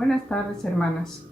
Buenas tardes, hermanas.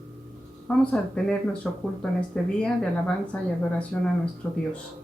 Vamos a tener nuestro culto en este día de alabanza y adoración a nuestro Dios.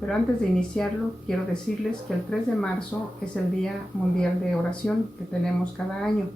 Pero antes de iniciarlo, quiero decirles que el 3 de marzo es el Día Mundial de Oración que tenemos cada año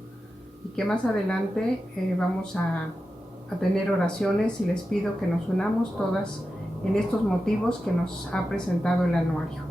y que más adelante vamos a tener oraciones y les pido que nos unamos todas en estos motivos que nos ha presentado el anuario.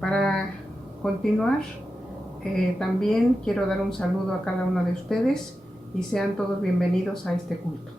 Para continuar, también quiero dar un saludo a cada uno de ustedes y sean todos bienvenidos a este culto.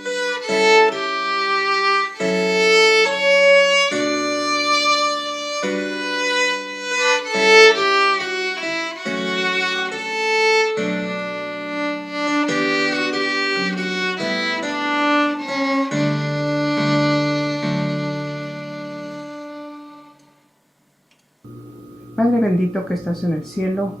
Padre bendito que estás en el cielo,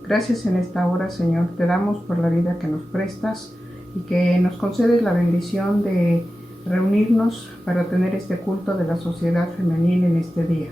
gracias en esta hora, Señor, te damos por la vida que nos prestas y que nos concedes la bendición de reunirnos para tener este culto de la sociedad femenil en este día.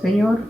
Señor,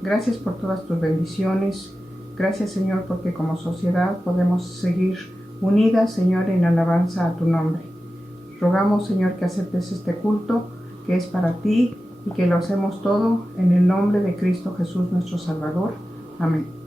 gracias por todas tus bendiciones, gracias, Señor, porque como sociedad podemos seguir unidas, Señor, en alabanza a tu nombre. Rogamos, Señor, que aceptes este culto que es para ti, y que lo hacemos todo en el nombre de Cristo Jesús nuestro Salvador. Amén.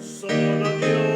Solo Dios.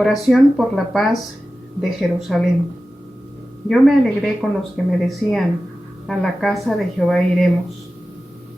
Oración por la paz de Jerusalén. Yo me alegré con los que me decían, a la casa de Jehová iremos.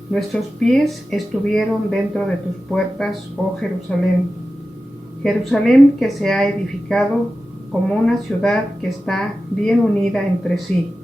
Nuestros pies estuvieron dentro de tus puertas, oh Jerusalén. Jerusalén que se ha edificado como una ciudad que está bien unida entre sí.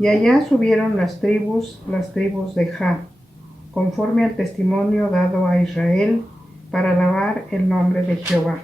Y allá subieron las tribus de Jah, conforme al testimonio dado a Israel, para alabar el nombre de Jehová.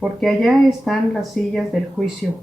Porque allá están las sillas del juicio,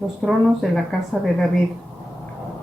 los tronos de la casa de David.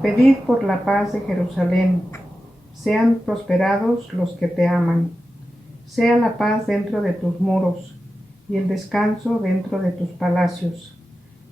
Pedid por la paz de Jerusalén, sean prosperados los que te aman. Sea la paz dentro de tus muros, y el descanso dentro de tus palacios.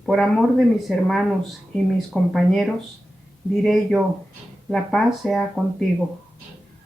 Por amor de mis hermanos y mis compañeros, diré yo, la paz sea contigo.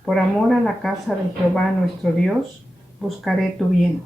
Por amor a la casa de Jehová nuestro Dios, buscaré tu bien.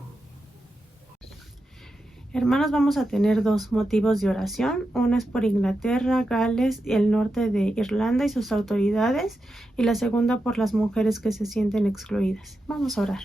Hermanos, vamos a tener dos motivos de oración. Uno es por Inglaterra, Gales y el norte de Irlanda y sus autoridades. Y la segunda por las mujeres que se sienten excluidas. Vamos a orar.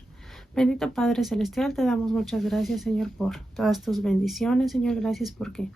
Bendito Padre Celestial, te damos muchas gracias, Señor, por todas tus bendiciones. Señor, gracias porque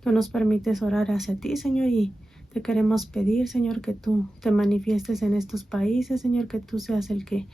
tú nos permites orar hacia ti, Señor, y te queremos pedir, Señor, que tú te manifiestes en estos países, Señor, que tú seas el que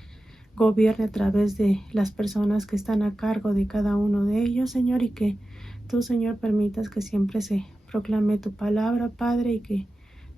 gobierne a través de las personas que están a cargo de cada uno de ellos, Señor, y que tú, Señor, permitas que siempre se proclame tu palabra, Padre, y que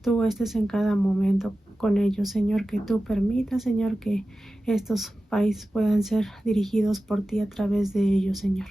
tú estés en cada momento con ellos, Señor, que tú permitas, Señor, que estos países puedan ser dirigidos por ti a través de ellos, Señor.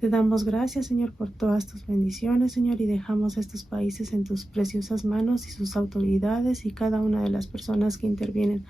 Te damos gracias, Señor, por todas tus bendiciones, Señor, y dejamos estos países en tus preciosas manos y sus autoridades y cada una de las personas que intervienen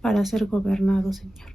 para ser gobernados, Señor.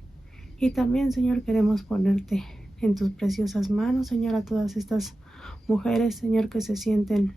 Y también, Señor, queremos ponerte en tus preciosas manos, Señor, a todas estas mujeres, Señor, que se sienten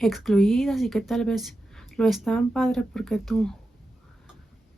excluidas y que tal vez lo están, Padre, porque tú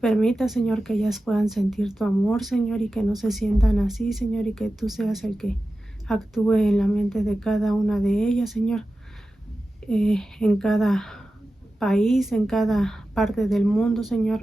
permitas, Señor, que ellas puedan sentir tu amor, Señor, y que no se sientan así, Señor, y que tú seas el que actúe en la mente de cada una de ellas, Señor, en cada país, en cada parte del mundo, Señor.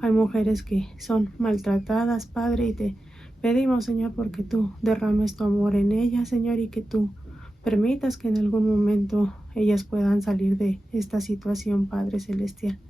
Hay mujeres que son maltratadas, Padre, y te pedimos, Señor, porque tú derrames tu amor en ellas, Señor, y que tú permitas que en algún momento ellas puedan salir de esta situación, Padre Celestial.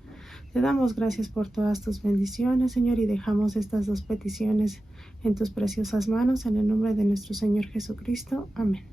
Te damos gracias por todas tus bendiciones, Señor, y dejamos estas dos peticiones en tus preciosas manos, en el nombre de nuestro Señor Jesucristo. Amén.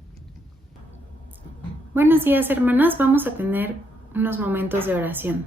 Buenos días, hermanas. Vamos a tener unos momentos de oración.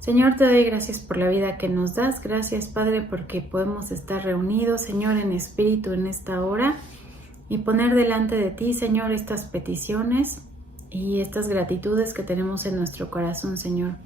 Señor, te doy gracias por la vida que nos das. Gracias, Padre, porque podemos estar reunidos, Señor, en espíritu en esta hora y poner delante de ti, Señor, estas peticiones y estas gratitudes que tenemos en nuestro corazón, Señor.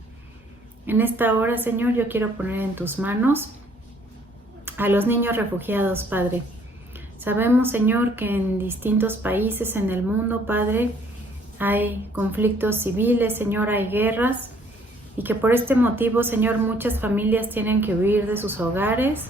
En esta hora, Señor, yo quiero poner en tus manos a los niños refugiados, Padre. Sabemos, Señor, que en distintos países en el mundo, Padre, hay conflictos civiles, Señor, hay guerras, y que por este motivo, Señor, muchas familias tienen que huir de sus hogares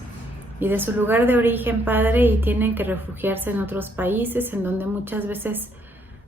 y de su lugar de origen, Padre, y tienen que refugiarse en otros países en donde muchas veces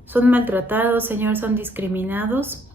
son maltratados, Señor, son discriminados.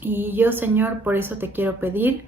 Y yo, Señor, por eso te quiero pedir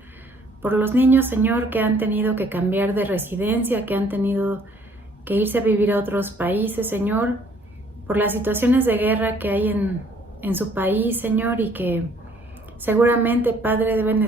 por los niños, Señor, que han tenido que cambiar de residencia, que han tenido que irse a vivir a otros países, Señor, por las situaciones de guerra que hay en su país, Señor, y que seguramente, Padre, deben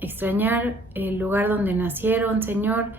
extrañar el lugar donde nacieron, Señor,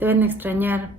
deben extrañar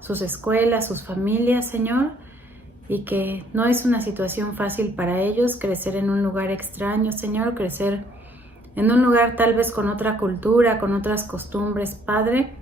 sus escuelas, sus familias, Señor, y que no es una situación fácil para ellos crecer en un lugar extraño, Señor, crecer en un lugar tal vez con otra cultura, con otras costumbres, Padre.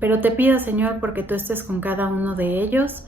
Pero te pido, Señor, porque tú estés con cada uno de ellos.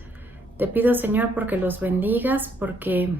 Te pido, Señor, porque los bendigas, porque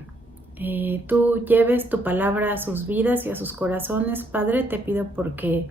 tú lleves tu palabra a sus vidas y a sus corazones, Padre. Te pido porque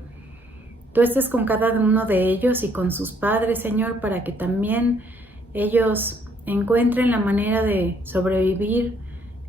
tú estés con cada uno de ellos y con sus padres, Señor, para que también ellos encuentren la manera de sobrevivir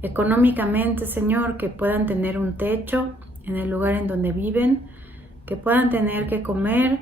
económicamente, Señor, que puedan tener un techo en el lugar en donde viven, que puedan tener que comer,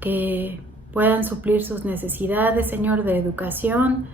que puedan suplir sus necesidades, Señor, de educación,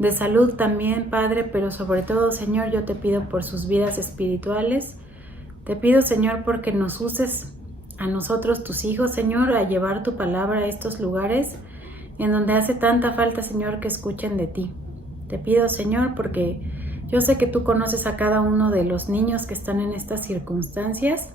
de salud también, Padre, pero sobre todo, Señor, yo te pido por sus vidas espirituales. Te pido, Señor, porque nos uses a nosotros, tus hijos, Señor, a llevar tu palabra a estos lugares en donde hace tanta falta, Señor, que escuchen de ti. Te pido, Señor, porque yo sé que tú conoces a cada uno de los niños que están en estas circunstancias.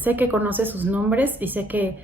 Sé que conoces sus nombres y sé que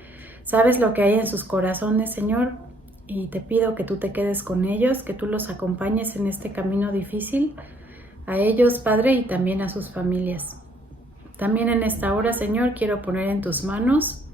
sabes lo que hay en sus corazones, Señor. Y te pido que tú te quedes con ellos, que tú los acompañes en este camino difícil, a ellos, Padre, y también a sus familias. También en esta hora, Señor, quiero poner en tus manos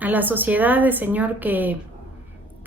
a las sociedades, Señor, que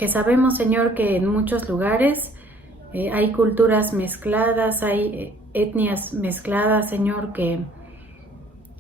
sabemos, Señor, que en muchos lugares hay culturas mezcladas, hay etnias mezcladas, Señor, que,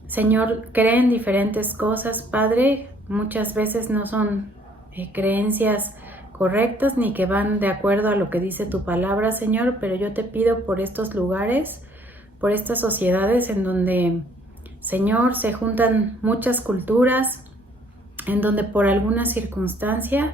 Señor, creen diferentes cosas, Padre. Muchas veces no son creencias correctas ni que van de acuerdo a lo que dice tu palabra, Señor, pero yo te pido por estos lugares, por estas sociedades en donde, Señor, se juntan muchas culturas, en donde por alguna circunstancia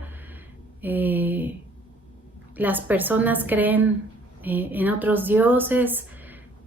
las personas creen en otros dioses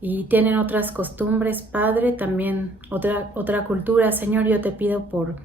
y tienen otras costumbres, Padre, también otra cultura, Señor. Yo te pido por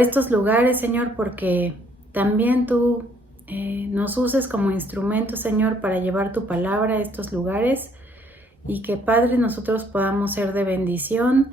estos lugares, Señor, porque también tú nos uses como instrumentos, Señor, para llevar tu palabra a estos lugares y que, Padre, nosotros podamos ser de bendición,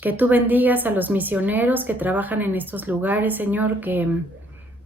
que tú bendigas a los misioneros que trabajan en estos lugares, Señor, que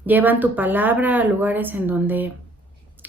llevan tu palabra a lugares en donde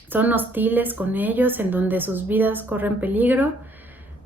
son hostiles con ellos, en donde sus vidas corren peligro,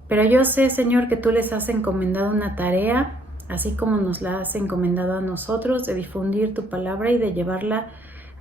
pero yo sé, Señor, que tú les has encomendado una tarea, así como nos la has encomendado a nosotros, de difundir tu palabra y de llevarla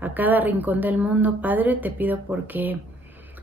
a cada rincón del mundo. Padre, te pido porque,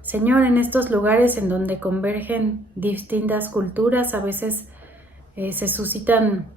Señor, en estos lugares en donde convergen distintas culturas, a veces se suscitan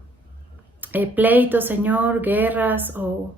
pleitos, Señor, guerras o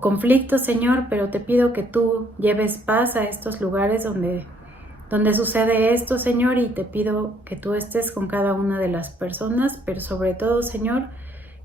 conflictos, Señor, pero te pido que tú lleves paz a estos lugares donde sucede esto, Señor, y te pido que tú estés con cada una de las personas, pero sobre todo, Señor,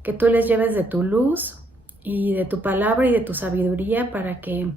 que tú les lleves de tu luz y de tu palabra y de tu sabiduría para que,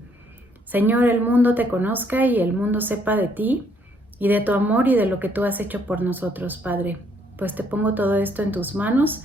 Señor, el mundo te conozca y el mundo sepa de ti y de tu amor y de lo que tú has hecho por nosotros, Padre. Pues te pongo todo esto en tus manos,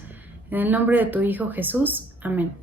en el nombre de tu Hijo Jesús. Amén.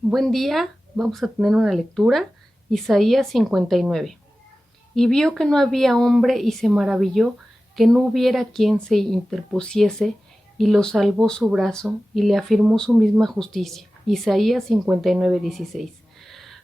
Buen día, vamos a tener una lectura, Isaías 59. Y vio que no había hombre y se maravilló que no hubiera quien se interpusiese y lo salvó su brazo y le afirmó su misma justicia. Isaías 59:16.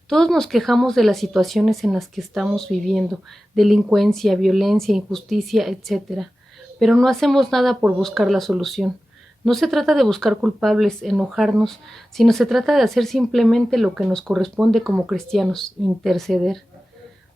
Todos nos quejamos de las situaciones en las que estamos viviendo, delincuencia, violencia, injusticia, etc. Pero no hacemos nada por buscar la solución. No se trata de buscar culpables, enojarnos, sino se trata de hacer simplemente lo que nos corresponde como cristianos, interceder.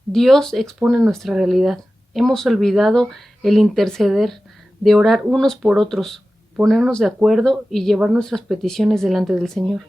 Dios expone nuestra realidad. Hemos olvidado el interceder, de orar unos por otros, ponernos de acuerdo y llevar nuestras peticiones delante del Señor.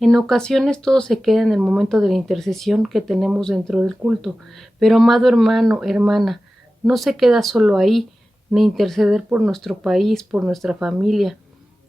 En ocasiones todo se queda en el momento de la intercesión que tenemos dentro del culto, pero amado hermano, hermana, no se queda solo ahí, ni interceder por nuestro país, por nuestra familia,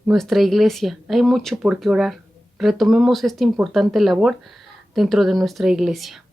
nuestra iglesia. Hay mucho por qué orar. Retomemos esta importante labor dentro de nuestra iglesia.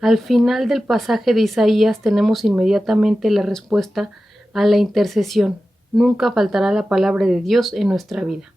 Al final del pasaje de Isaías tenemos inmediatamente la respuesta a la intercesión. Nunca faltará la palabra de Dios en nuestra vida.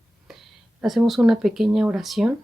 Hacemos una pequeña oración.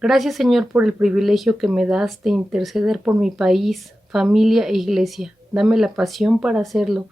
Gracias, Señor, por el privilegio que me das de interceder por mi país, familia e iglesia. Dame la pasión para hacerlo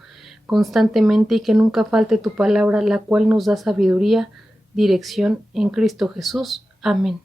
constantemente y que nunca falte tu palabra, la cual nos da sabiduría, dirección en Cristo Jesús. Amén.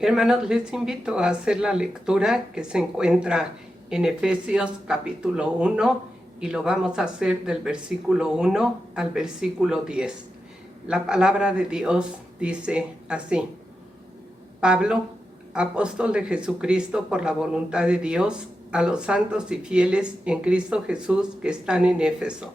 Hermanos, les invito a hacer la lectura que se encuentra en Efesios capítulo 1 y lo vamos a hacer del versículo 1 al versículo 10. La palabra de Dios dice así: Pablo, apóstol de Jesucristo por la voluntad de Dios, a los santos y fieles en Cristo Jesús que están en Éfeso.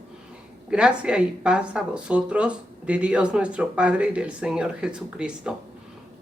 Gracia y paz a vosotros, de Dios nuestro Padre y del Señor Jesucristo.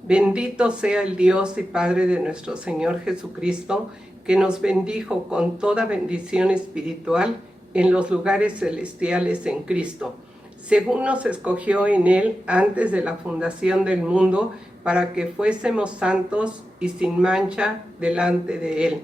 Bendito sea el Dios y Padre de nuestro Señor Jesucristo, que nos bendijo con toda bendición espiritual en los lugares celestiales en Cristo, según nos escogió en Él antes de la fundación del mundo, para que fuésemos santos y sin mancha delante de Él.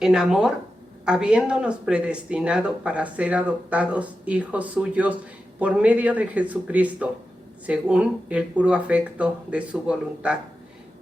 En amor, habiéndonos predestinado para ser adoptados hijos suyos por medio de Jesucristo, según el puro afecto de su voluntad,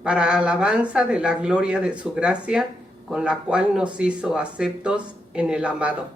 para alabanza de la gloria de su gracia, con la cual nos hizo aceptos en el amado,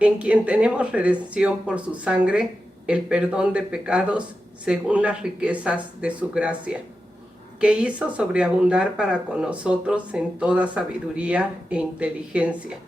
en quien tenemos redención por su sangre, el perdón de pecados, según las riquezas de su gracia, que hizo sobreabundar para con nosotros en toda sabiduría e inteligencia,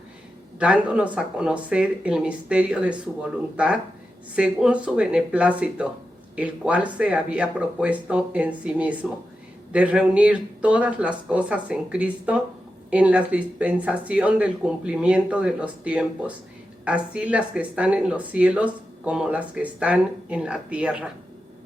dándonos a conocer el misterio de su voluntad, según su beneplácito, el cual se había propuesto en sí mismo, de reunir todas las cosas en Cristo, en la dispensación del cumplimiento de los tiempos, así las que están en los cielos como las que están en la tierra.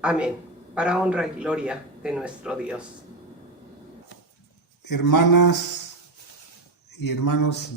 Amén. Para honra y gloria de nuestro Dios. Hermanas y hermanos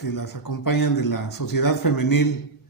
que las acompañan de la Sociedad Femenil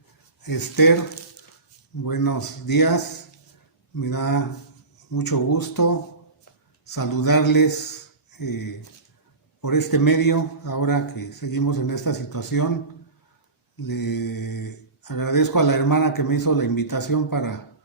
Esther, buenos días. Me da mucho gusto saludarles por este medio, ahora que seguimos en esta situación. Le agradezco a la hermana que me hizo la invitación para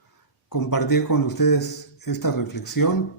compartir con ustedes esta reflexión.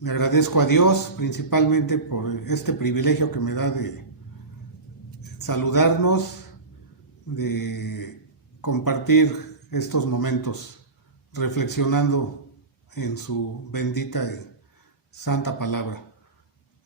Le agradezco a Dios principalmente por este privilegio que me da de saludarnos, de compartir estos momentos reflexionando en su bendita y santa palabra.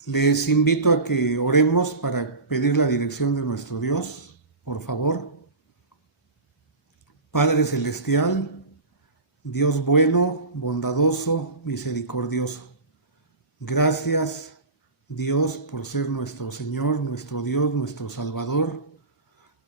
Les invito a que oremos para pedir la dirección de nuestro Dios, por favor. Padre Celestial, Dios bueno, bondadoso, misericordioso, gracias, Dios, por ser nuestro Señor, nuestro Dios, nuestro Salvador,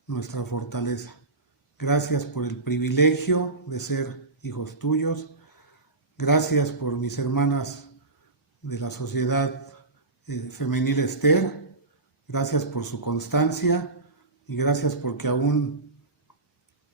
nuestra fortaleza. Gracias por el privilegio de ser hijos tuyos. Gracias por mis hermanas de la Sociedad Femenil Esther. Gracias por su constancia y gracias porque aún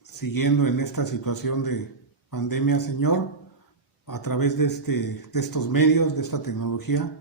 siguiendo en esta situación de pandemia, Señor, a través de estos medios, de esta tecnología,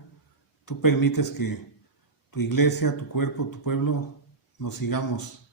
tú permites que tu iglesia, tu cuerpo, tu pueblo nos sigamos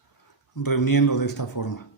reuniendo de esta forma.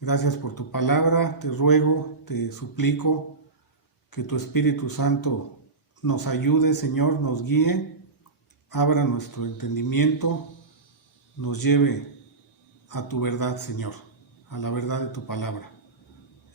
Gracias por tu palabra, te ruego, te suplico que tu Espíritu Santo nos ayude, Señor, nos guíe, abra nuestro entendimiento, nos lleve a tu verdad, Señor, a la verdad de tu palabra.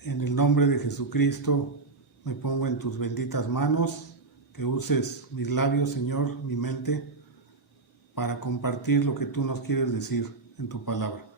En el nombre de Jesucristo me pongo en tus benditas manos, que uses mis labios, Señor, mi mente, para compartir lo que tú nos quieres decir en tu palabra.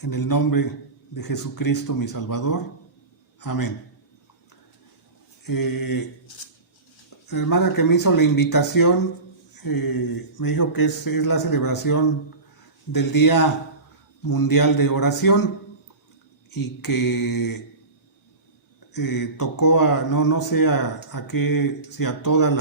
En el nombre de Jesucristo, mi Salvador. Amén. La hermana que me hizo la invitación me dijo que es la celebración del Día Mundial de Oración y que tocó no sé a qué, si a todas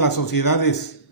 las sociedades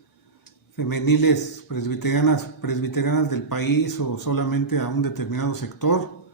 femeniles presbiterianas del país o solamente a un determinado sector,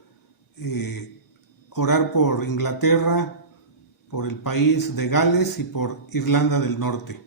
orar por Inglaterra, por el país de Gales y por Irlanda del Norte.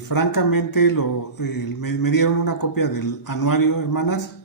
Francamente me dieron una copia del anuario, hermanas,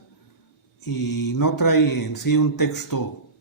y no trae en sí un texto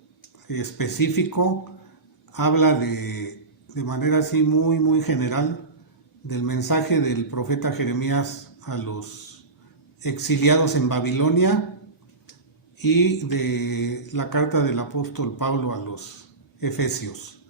específico, habla de manera así muy, muy general del mensaje del profeta Jeremías a los exiliados en Babilonia y de la carta del apóstol Pablo a los Efesios.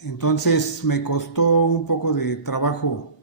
Entonces me costó un poco de trabajo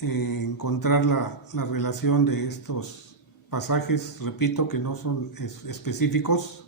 encontrar la relación de estos pasajes, repito que no son específicos,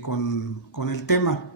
con el tema.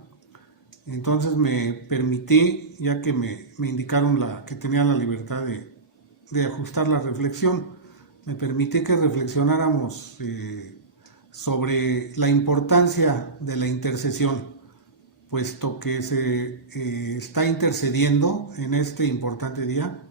Entonces me permití, ya que me indicaron que tenía la libertad de ajustar la reflexión, me permití que reflexionáramos sobre la importancia de la intercesión, puesto que se está intercediendo en este importante día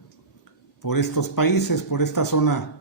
por estos países, por esta zona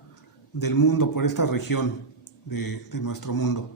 del mundo, por esta región de nuestro mundo.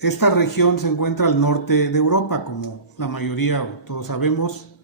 Esta región se encuentra al norte de Europa, como la mayoría o todos sabemos.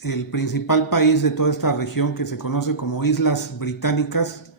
El principal país de toda esta región, que se conoce como Islas Británicas,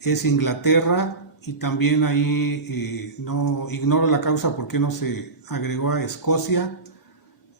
es Inglaterra y también ahí no ignoro la causa por qué no se agregó a Escocia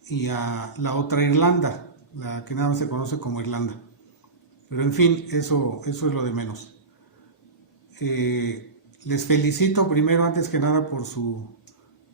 y a la otra Irlanda, la que nada más se conoce como Irlanda. Pero en fin, eso es lo de menos. Les felicito primero, antes que nada, por su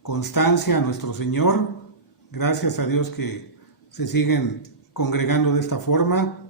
constancia a nuestro Señor. Gracias a Dios que se siguen congregando de esta forma,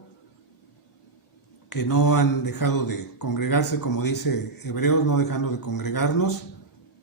que no han dejado de congregarse, como dice Hebreos, no dejando de congregarnos,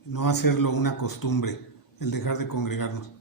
no hacerlo una costumbre, el dejar de congregarnos.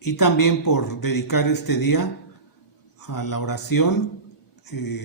Y también por dedicar este día a la oración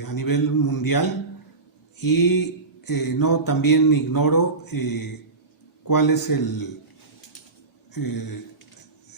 a nivel mundial, y no, también ignoro cuál es el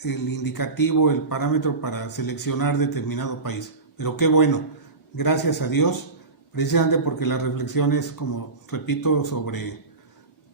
indicativo, el parámetro para seleccionar determinado país. Pero qué bueno, gracias a Dios, precisamente porque la reflexión es, como repito, sobre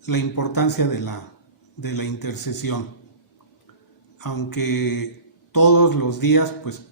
la importancia de la intercesión. Aunque todos los días, pues,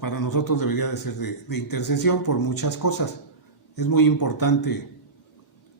para nosotros debería de ser de intercesión por muchas cosas. Es muy importante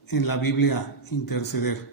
en la Biblia interceder,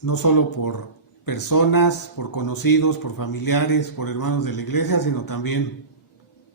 no solo por personas, por conocidos, por familiares, por hermanos de la iglesia, sino también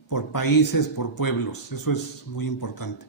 por países, por pueblos. Eso es muy importante.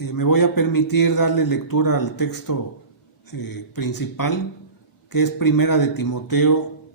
Me voy a permitir darle lectura al texto principal, que es Primera de Timoteo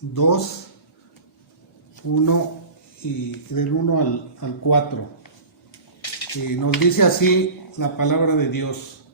2, 1 y del 1 al 4. Nos dice así la palabra de Dios: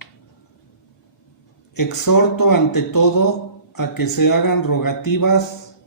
exhorto ante todo a que se hagan rogativas,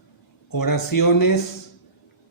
oraciones,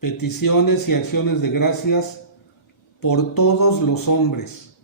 peticiones y acciones de gracias por todos los hombres,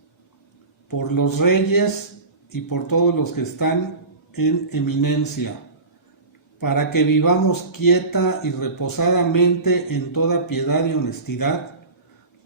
por los reyes y por todos los que están en eminencia, para que vivamos quieta y reposadamente en toda piedad y honestidad,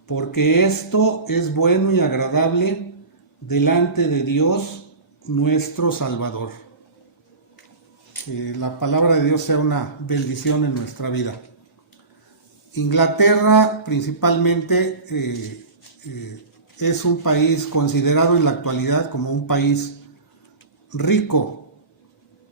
porque esto es bueno y agradable delante de Dios nuestro Salvador. Que la palabra de Dios sea una bendición en nuestra vida. Inglaterra principalmente es un país considerado en la actualidad como un país rico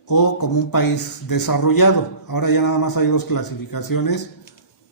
o como un país desarrollado. Ahora ya nada más hay dos clasificaciones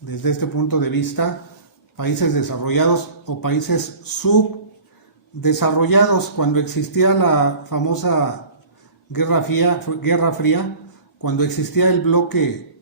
desde este punto de vista: países desarrollados o países subdesarrollados. Cuando existía la famosa Guerra Fría, cuando existía el bloque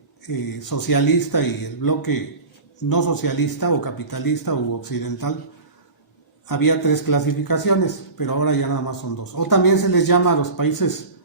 socialista y el bloque no socialista o capitalista o occidental, había tres clasificaciones, pero ahora ya nada más son dos. O también se les llama a los países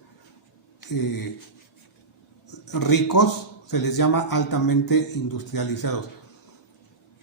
ricos, se les llama altamente industrializados.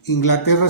Inglaterra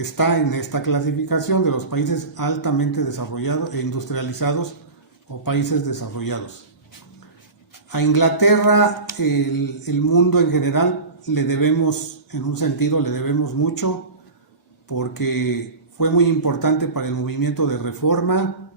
está en esta clasificación de los países altamente desarrollados e industrializados o países desarrollados. A Inglaterra, el mundo en general, le debemos mucho, porque fue muy importante para el movimiento de reforma.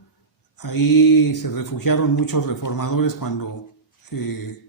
Ahí se refugiaron muchos reformadores cuando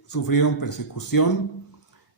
sufrieron persecución,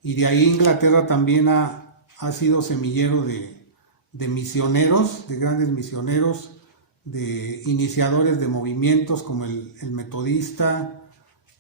y de ahí Inglaterra también ha sido semillero de misioneros, de grandes misioneros, de iniciadores de movimientos como el metodista,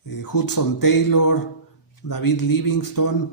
Hudson Taylor, David Livingstone.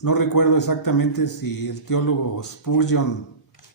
No recuerdo exactamente si el teólogo Spurgeon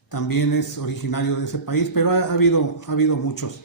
también es originario de ese país, pero ha habido muchos.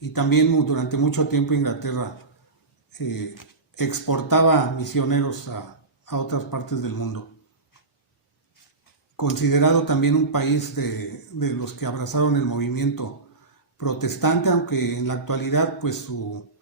Y también durante mucho tiempo Inglaterra exportaba misioneros a otras partes del mundo. Considerado también un país de los que abrazaron el movimiento protestante, aunque en la actualidad pues su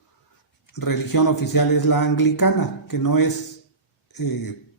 religión oficial es la anglicana, que no es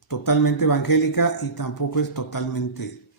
totalmente evangélica y tampoco es totalmente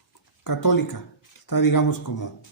católica. Está, digamos, como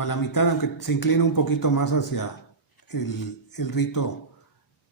a la mitad, aunque se inclina un poquito más hacia el rito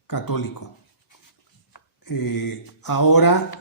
católico. Ahora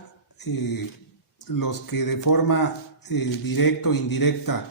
los que de forma directa o indirecta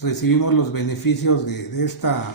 recibimos los beneficios de esta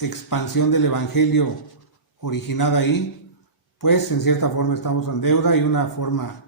expansión del evangelio originada ahí, pues en cierta forma estamos en deuda, y una forma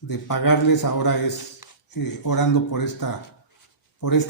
de pagarles ahora es orando por esta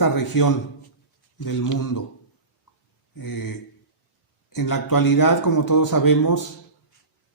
región del mundo. En la actualidad, como todos sabemos,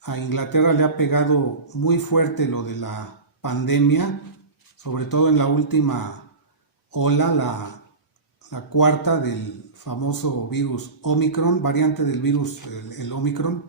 a Inglaterra le ha pegado muy fuerte lo de la pandemia, sobre todo en la última ola, la cuarta del famoso virus Omicron, variante del virus, el Omicron,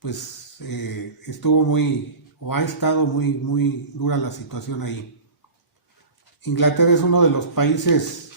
pues ha estado muy dura la situación ahí. Inglaterra es uno de los países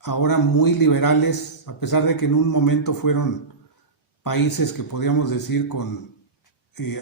ahora muy liberales, a pesar de que en un momento fueron países que podríamos decir con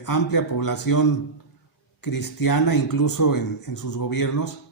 amplia población cristiana, incluso en sus gobiernos,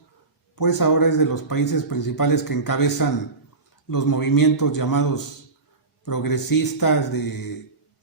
pues ahora es de los países principales que encabezan los movimientos llamados progresistas,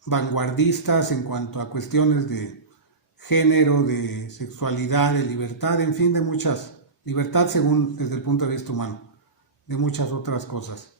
vanguardistas en cuanto a cuestiones de género, de sexualidad, de libertad, en fin, de muchas, libertad según desde el punto de vista humano, de muchas otras cosas.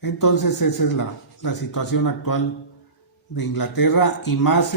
Entonces esa es la situación actual de Inglaterra y más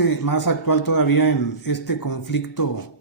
actual todavía en este conflicto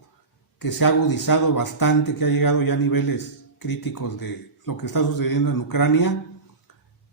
que se ha agudizado bastante, que ha llegado ya a niveles críticos de lo que está sucediendo en Ucrania.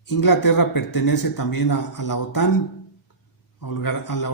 Inglaterra pertenece también a la OTAN, a la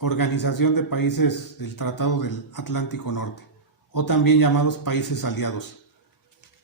Organización de Países del Tratado del Atlántico Norte, o también llamados países aliados.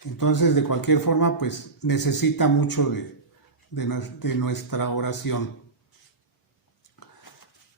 Entonces, de cualquier forma, pues necesita mucho de nuestra oración.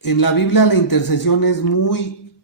En la Biblia la intercesión es muy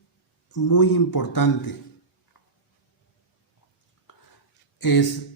importante.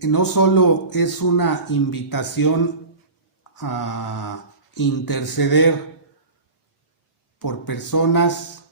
No solo es una invitación a interceder por personas,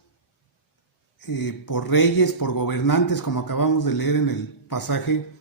por reyes, por gobernantes, como acabamos de leer en el pasaje,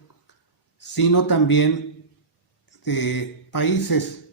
sino también de países.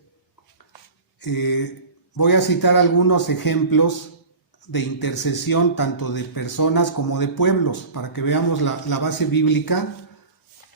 Voy a citar algunos ejemplos de intercesión tanto de personas como de pueblos, para que veamos la base bíblica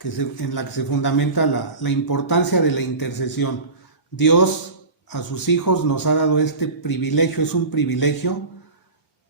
en la que se fundamenta la importancia de la intercesión. Dios a sus hijos nos ha dado este privilegio, es un privilegio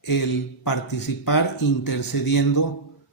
el participar intercediendo,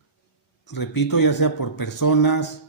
repito, ya sea por personas,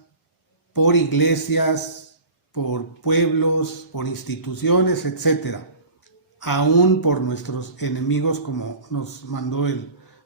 por iglesias, por pueblos, por instituciones, etcétera, aún por nuestros enemigos, como nos mandó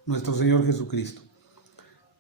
nuestro Señor Jesucristo.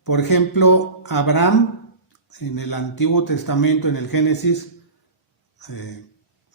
Por ejemplo, Abraham, en el Antiguo Testamento, en el Génesis,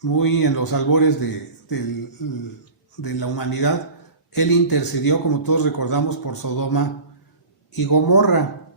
muy en los albores de la humanidad, él intercedió, como todos recordamos, por Sodoma y Gomorra.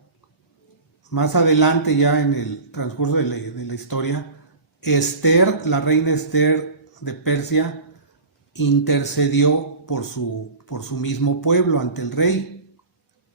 Más adelante, ya en el transcurso de la historia, Esther, la reina Esther de Persia, intercedió por su mismo pueblo ante el rey.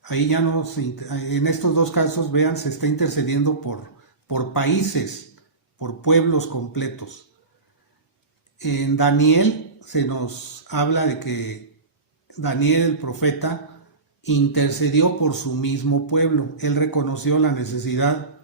Ahí ya en estos dos casos, vean, se está intercediendo por países, por pueblos completos. En Daniel se nos habla de que Daniel, el profeta, intercedió por su mismo pueblo. Él reconoció la necesidad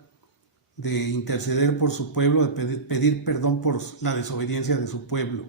de interceder por su pueblo, de pedir perdón por la desobediencia de su pueblo.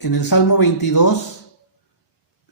En el Salmo 22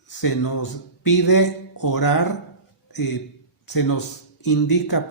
se nos pide orar, se nos indica,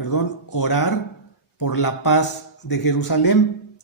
orar por la paz de Jerusalén,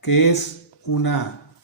que es una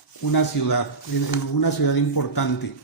ciudad importante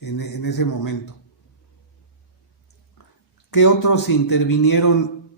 en ese momento. ¿Qué otros intervinieron,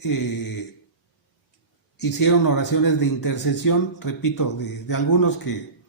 hicieron oraciones de intercesión? Repito, de algunos que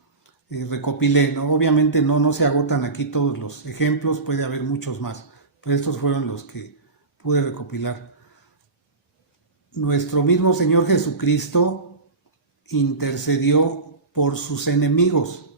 recopilé, ¿no? Obviamente no se agotan aquí todos los ejemplos, puede haber muchos más, pero estos fueron los que pude recopilar. Nuestro mismo Señor Jesucristo intercedió por sus enemigos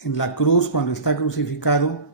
en la cruz, cuando está crucificado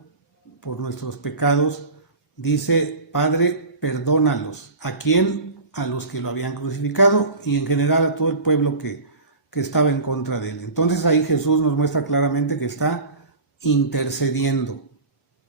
por nuestros pecados. Dice: Padre, perdónalos. ¿A quién? A los que lo habían crucificado y en general a todo el pueblo que estaba en contra de él. Entonces ahí Jesús nos muestra claramente que está intercediendo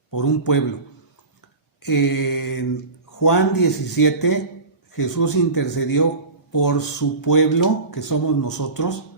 por un pueblo. En Juan 17, Jesús intercedió por su pueblo, que somos nosotros,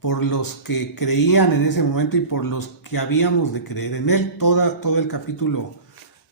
por los que creían en ese momento y por los que habíamos de creer en él. Todo el capítulo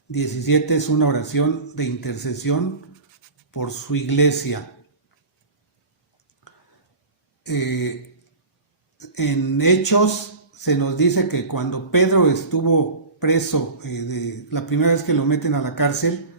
17 es una oración de intercesión por su iglesia. En Hechos se nos dice que cuando Pedro estuvo preso, la primera vez que lo meten a la cárcel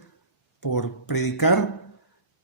por predicar,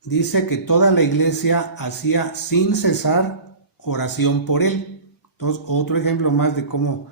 dice que toda la iglesia hacía sin cesar oración por él. Entonces, otro ejemplo más de cómo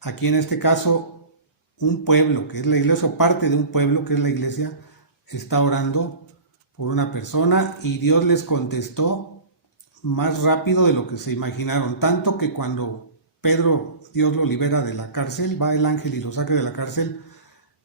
aquí en este caso un pueblo, que es la iglesia, o parte de un pueblo, que es la iglesia, está orando por una persona y Dios les contestó más rápido de lo que se imaginaron, tanto que cuando Pedro, Dios lo libera de la cárcel, va el ángel y lo saca de la cárcel,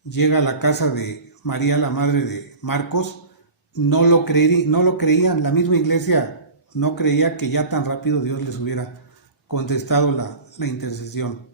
llega a la casa de María, la madre de Marcos, no lo creían, la misma iglesia no creía que ya tan rápido Dios les hubiera contestado la intercesión.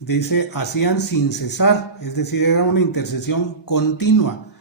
Dice, hacían sin cesar, es decir, era una intercesión continua.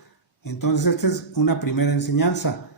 Entonces esta es una primera enseñanza.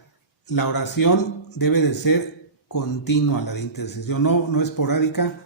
La oración debe de ser continua, la de intercesión, no esporádica,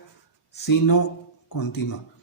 sino continua.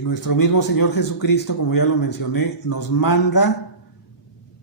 Nuestro mismo Señor Jesucristo, como ya lo mencioné, nos manda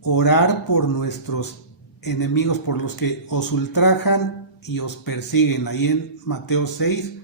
orar por nuestros enemigos, por los que os ultrajan y os persiguen. Ahí en Mateo 6,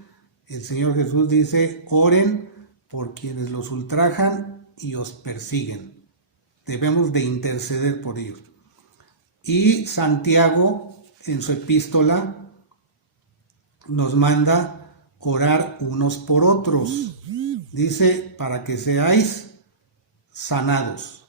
el Señor Jesús dice, oren por quienes los ultrajan y os persiguen. Debemos de interceder por ellos. Y Santiago, en su epístola, nos manda orar unos por otros. Dice, para que seáis sanados.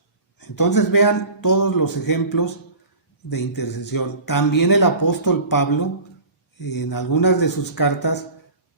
Entonces vean todos los ejemplos de intercesión. También el apóstol Pablo, en algunas de sus cartas,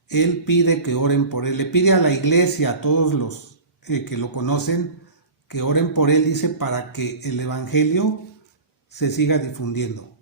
él pide que oren por él. Le pide a la iglesia, a todos los que lo conocen, que oren por él, dice, para que el evangelio se siga difundiendo.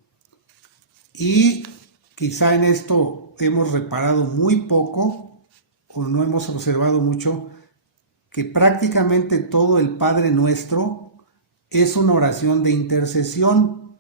Y quizá en esto hemos reparado muy poco o no hemos observado mucho, que prácticamente todo el Padre Nuestro es una oración de intercesión,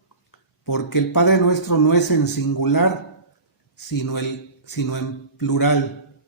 porque el Padre Nuestro no es en singular, sino en plural.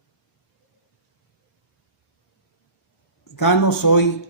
Danos hoy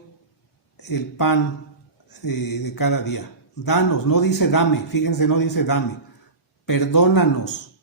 el pan de cada día. Danos, no dice dame, fíjense, no dice dame. Perdónanos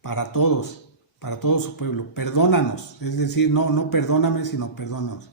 para todo su pueblo. Perdónanos, es decir, no perdóname, sino perdónanos.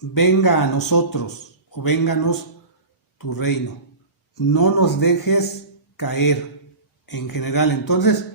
Venga a nosotros, o vénganos tu reino. No nos dejes caer en general. Entonces,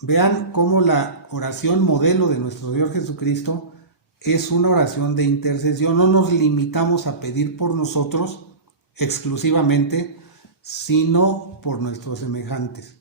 vean cómo la oración modelo de nuestro Dios Jesucristo es una oración de intercesión. No nos limitamos a pedir por nosotros exclusivamente, sino por nuestros semejantes.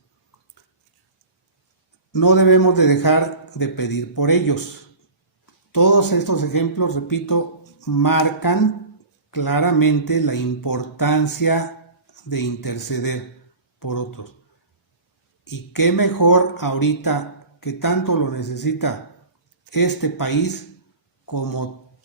No debemos de dejar de pedir por ellos. Todos estos ejemplos, repito, marcan claramente la importancia de interceder por otros. Y qué mejor ahorita que tanto lo necesita este país como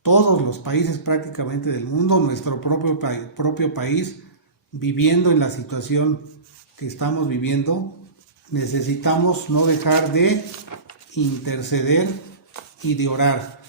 todos los países prácticamente del mundo, nuestro propio país, viviendo en la situación que estamos viviendo. Necesitamos no dejar de interceder y de orar.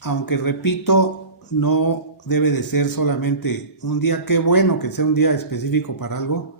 Aunque repito, no debe de ser solamente un día, qué bueno que sea un día específico para algo,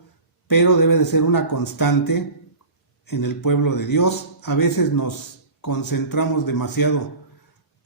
pero debe de ser una constante en el pueblo de Dios. A veces nos concentramos demasiado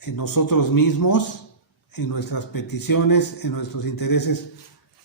en nosotros mismos, en nuestras peticiones, en nuestros intereses,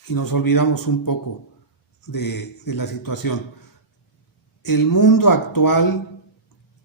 y nos olvidamos un poco de la situación. El mundo actual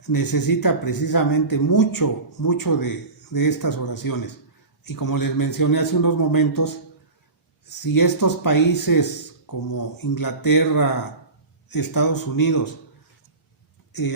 necesita precisamente mucho de estas oraciones. Y como les mencioné hace unos momentos, si estos países como Inglaterra, Estados Unidos,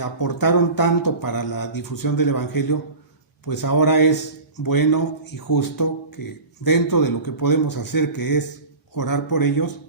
aportaron tanto para la difusión del Evangelio, pues ahora es bueno y justo que dentro de lo que podemos hacer, que es orar por ellos,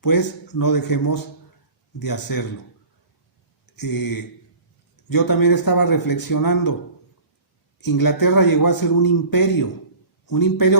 pues no dejemos de hacerlo. Yo también estaba reflexionando. Inglaterra llegó a ser un imperio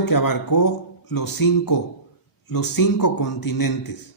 que abarcó los cinco continentes.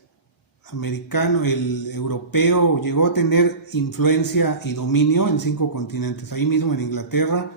Americano, el europeo, llegó a tener influencia y dominio en 5 continentes. Ahí mismo en Inglaterra,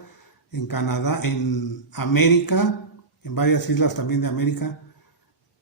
en Canadá, en América, en varias islas también de América,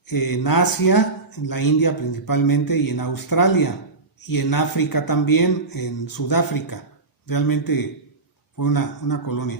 en Asia, en la India principalmente, y en Australia, y en África también, en Sudáfrica. realmente fue una colonia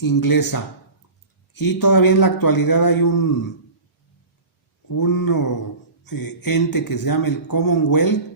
inglesa. Y todavía en la actualidad hay un ente que se llama el Commonwealth,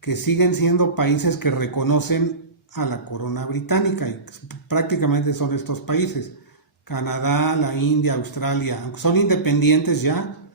que siguen siendo países que reconocen a la corona británica, y prácticamente son estos países: Canadá, la India, Australia, aunque son independientes ya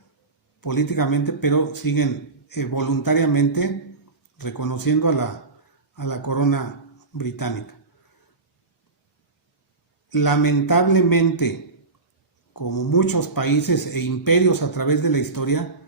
políticamente, pero siguen voluntariamente reconociendo a la corona británica. Lamentablemente, como muchos países e imperios a través de la historia,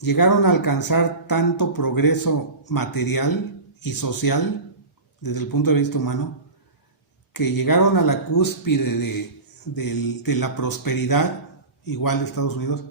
llegaron a alcanzar tanto progreso material y social desde el punto de vista humano, que llegaron a la cúspide de la prosperidad, igual de Estados Unidos,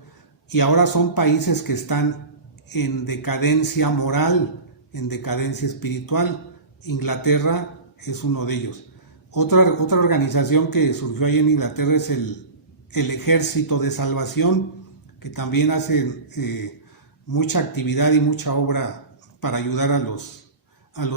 y ahora son países que están en decadencia moral, en decadencia espiritual. Inglaterra es uno de ellos. Otra organización que surgió ahí en Inglaterra es el Ejército de Salvación, que también hace mucha actividad y mucha obra para ayudar a los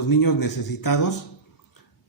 niños necesitados.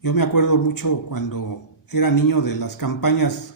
Yo me acuerdo mucho cuando era niño de las campañas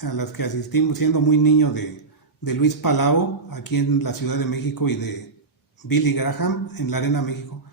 a las que asistimos, siendo muy niño, de Luis Palau aquí en la Ciudad de México y de Billy Graham en la Arena México,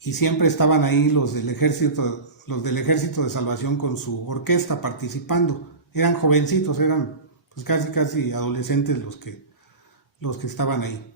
y siempre estaban ahí los del Ejército de Salvación con su orquesta participando. Eran jovencitos, eran pues casi adolescentes los que estaban ahí.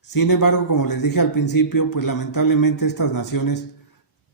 Sin embargo, como les dije al principio, pues lamentablemente estas naciones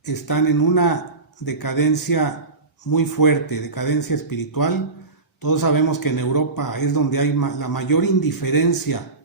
están en una decadencia muy fuerte, decadencia espiritual. Todos sabemos que en Europa es donde hay la mayor indiferencia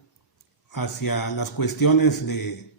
hacia las cuestiones de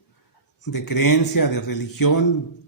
creencia, de religión,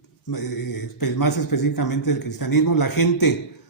más específicamente del cristianismo. La gente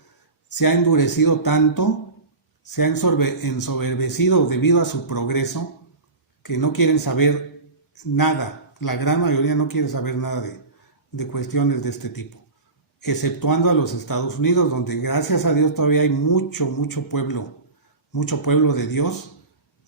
se ha endurecido tanto, se ha ensoberbecido debido a su progreso, que no quieren saber nada. La gran mayoría no quiere saber nada de cuestiones de este tipo, exceptuando a los Estados Unidos, donde gracias a Dios todavía hay mucho pueblo de Dios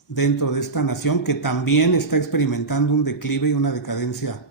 dentro de esta nación, que también está experimentando un declive y una decadencia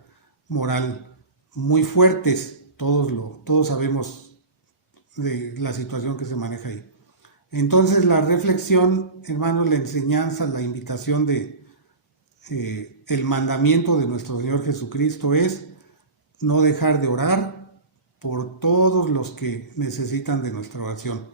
moral muy fuertes. Todos sabemos de la situación que se maneja ahí. Entonces la reflexión, hermanos, la enseñanza, la invitación el mandamiento de nuestro Señor Jesucristo es no dejar de orar por todos los que necesitan de nuestra oración.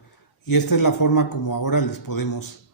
Y esta es la forma como ahora les podemos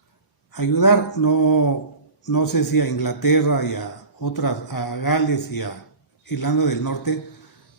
ayudar. No sé si a Inglaterra y a Gales y a Irlanda del Norte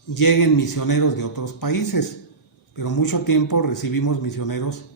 lleguen misioneros de otros países, pero mucho tiempo recibimos misioneros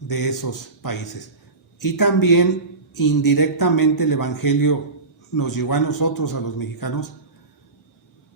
de esos países. Y también indirectamente el Evangelio nos llegó a nosotros, a los mexicanos,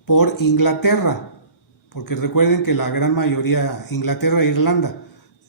por Inglaterra, porque recuerden que la gran mayoría, Inglaterra e Irlanda,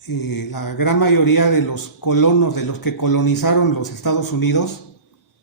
la gran mayoría de los colonos, de los que colonizaron los Estados Unidos,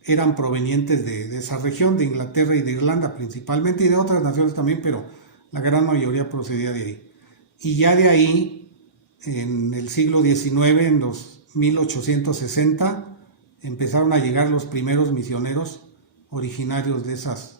eran provenientes de esa región, de Inglaterra y de Irlanda principalmente, y de otras naciones también, pero la gran mayoría procedía de ahí. Y ya de ahí, en el siglo XIX, en los 1860, empezaron a llegar los primeros misioneros originarios de esas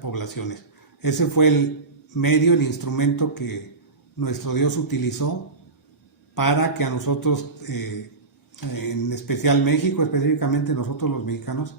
poblaciones. Ese fue el medio, el instrumento que nuestro Dios utilizó para que a nosotros, en especial México, específicamente nosotros los mexicanos,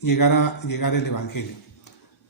llegara el Evangelio.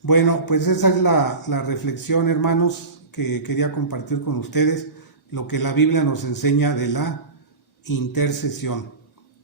Bueno, pues esa es la reflexión, hermanos, que quería compartir con ustedes, lo que la Biblia nos enseña de la intercesión.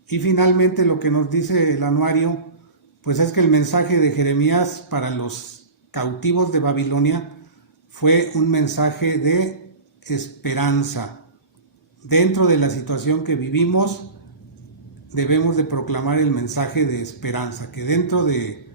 Y finalmente lo que nos dice el anuario, pues es que el mensaje de Jeremías para los cautivos de Babilonia fue un mensaje de esperanza. Dentro de la situación que vivimos, debemos de proclamar el mensaje de esperanza, que dentro de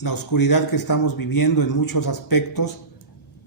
la oscuridad que estamos viviendo en muchos aspectos,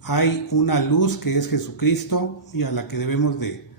hay una luz que es Jesucristo y a la que debemos de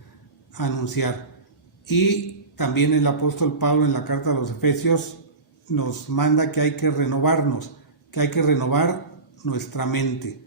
anunciar. Y también el apóstol Pablo en la carta a los Efesios nos manda que hay que renovarnos, que hay que renovar nuestra mente.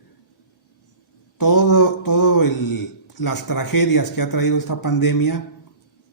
Las tragedias que ha traído esta pandemia,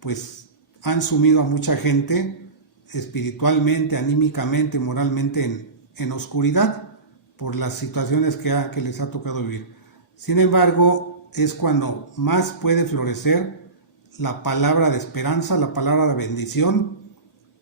pues han sumido a mucha gente espiritualmente, anímicamente, moralmente en oscuridad, por las situaciones que les ha tocado vivir. Sin embargo, es cuando más puede florecer la palabra de esperanza, la palabra de bendición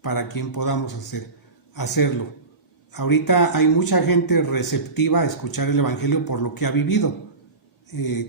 para quien podamos hacerlo. Ahorita hay mucha gente receptiva a escuchar el Evangelio por lo que ha vivido.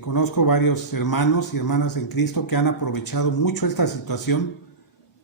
Conozco varios hermanos y hermanas en Cristo que han aprovechado mucho esta situación,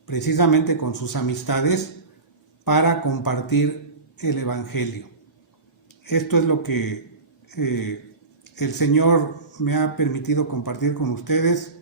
precisamente con sus amistades, para compartir el Evangelio. Esto es lo que el Señor me ha permitido compartir con ustedes,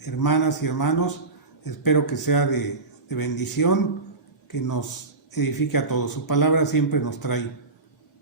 hermanas y hermanos. Espero que sea de bendición, que nos edifique a todos. Su palabra siempre nos trae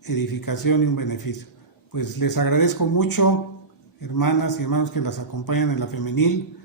edificación y un beneficio. Pues les agradezco mucho, hermanas y hermanos que las acompañan en la femenil,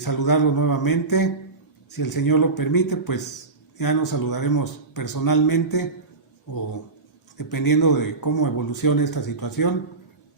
saludarlos nuevamente. Si el Señor lo permite, pues ya nos saludaremos personalmente o dependiendo de cómo evolucione esta situación,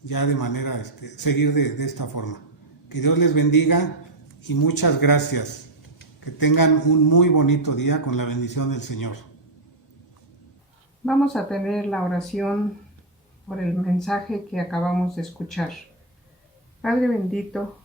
ya de manera seguir de esta forma. Que Dios les bendiga y muchas gracias. Que tengan un muy bonito día con la bendición del Señor. Vamos a tener la oración por el mensaje que acabamos de escuchar. Padre bendito,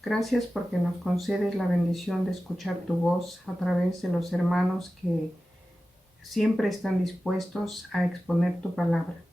gracias porque nos concedes la bendición de escuchar tu voz a través de los hermanos que siempre están dispuestos a exponer tu palabra.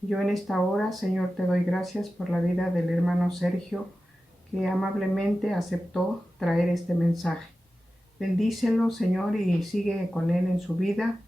Yo en esta hora, Señor, te doy gracias por la vida del hermano Sergio, que amablemente aceptó traer este mensaje. Bendícelo, Señor, y sigue con él en su vida.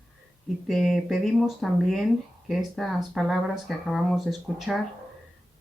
Y te pedimos también que estas palabras que acabamos de escuchar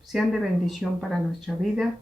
sean de bendición para nuestra vida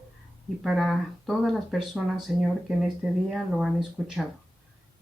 y para todas las personas, Señor, que en este día lo han escuchado.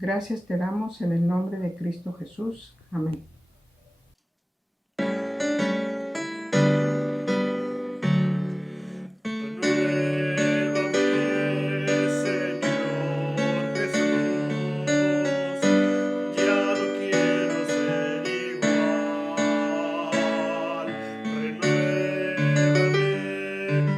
Gracias te damos en el nombre de Cristo Jesús. Amén.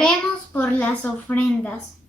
Oremos por las ofrendas.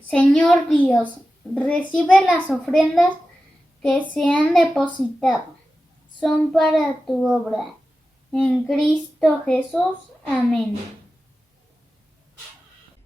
Señor Dios, recibe las ofrendas que se han depositado. Son para tu obra. En Cristo Jesús. Amén.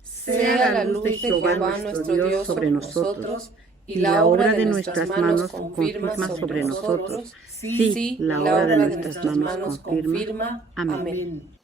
Sea la luz de Jehová nuestro Dios sobre nosotros, y la obra de nuestras manos confirma sobre nosotros. Sí, la obra de nuestras manos confirma. Amén.